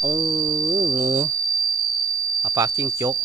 โอ้งูเอาปากจิ้งจก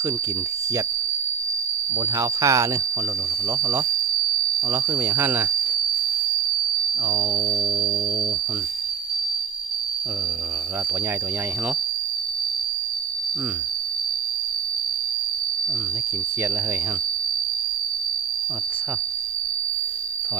ขึ้นกินเขียดบนเท้าผ้าเนี่ยเอาล้อขึ้นไปอย่างหั่นนะเอาละตัวใหญ่เนาะได้กินเขียดแล้วเฮ้ยฮั่นถอ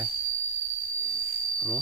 ยรู้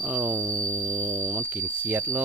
โอ้มันกินเขียดโล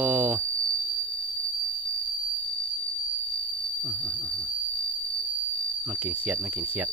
มันกินเขียด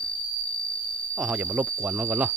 อ๋อเขาอย่ามารบกวนมันก่อนเนาะ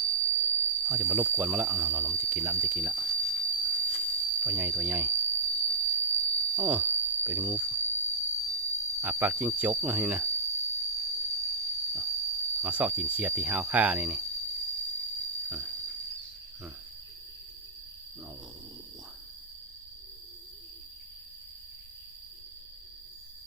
เขาจะมารบกวนมาแล้วเรามันจะกินละตัวใหญ่โอ้เป็นงูปากจิ้งจกนี่นะมาซอกกินเขียดที่หาวผ้านี่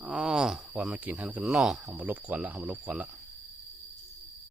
อ๋อวันมากินท่านก็นอเอามารบกวนละ